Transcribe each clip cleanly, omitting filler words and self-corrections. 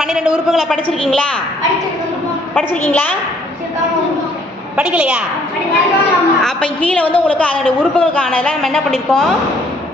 12 உறுப்புகளை படிச்சிருக்கீங்களா? படிச்சிருக்கீங்களா? படிக்கலையா? அப்போ கீழே வந்து உங்களுக்கு அதனுடைய உறுப்புகளுக்கானதெல்லாம் நம்ம என்ன பண்ணியிருக்கோம்,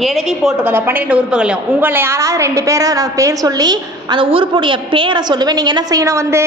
எழுதி போட்டிருக்கோம். அந்த 12 உறுப்புகளையும் உங்களை யாராவது 2 பேரை நான் பேர் சொல்லி அந்த உறுப்புடைய பேரை சொல்லுவேன். நீங்கள் என்ன செய்யணும், வந்து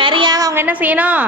சரியாக அவங்க என்ன செய்யணும்,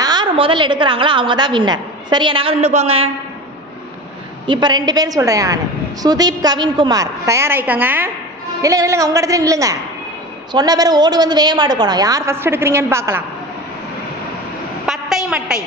யார் முதல்ல எடுக்கிறாங்களோ அவங்க தான் வின்னர். சரியா? நாங்கள் நின்றுக்கோங்க. இப்போ 2 பேர் சொல்கிறேன் நான். சுதீப், கவின்குமார், தயாராகிக்கங்க. நில்லுங்க, உங்கள் இடத்துல நில்லுங்க. சொன்ன பேர் ஓடி வந்து வேகமாக எடுக்கணும். யார் ஃபஸ்ட் எடுக்கிறீங்கன்னு பார்க்கலாம். பத்தை மட்டை.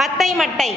பத்தை மட்டை.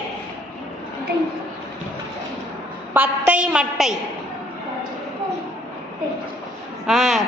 பத்தை மட்டை.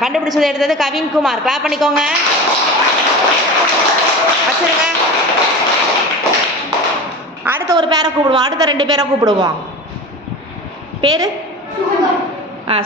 கண்டுபிடிச்சது எடுத்தது கவின்குமார். கிளாப் பண்ணிக்கோங்க. வச்சிருங்க. அடுத்த ஒரு பேரை கூப்பிடுவோம். அடுத்த 2 பேரை கூப்பிடுவோம். பேரு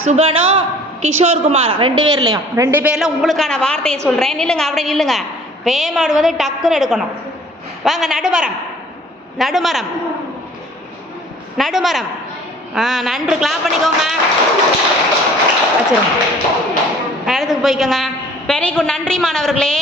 சுகனும் கிஷோர்குமார். 2 பேர்லையும் 2 பேரில் உங்களுக்கான வார்த்தையை சொல்கிறேன். நில்லுங்க, அப்படியே நில்லுங்க. வேமாடு வந்து டக்குன்னு எடுக்கணும். வாங்க. நடுமரம். நடுமரம். நடுமரம். நன்று. கிளாப் பண்ணிக்கோங்க. வச்சிருங்க. இடத்துக்கு போய்க்கோங்க. Very good. நன்றி மாணவர்களே.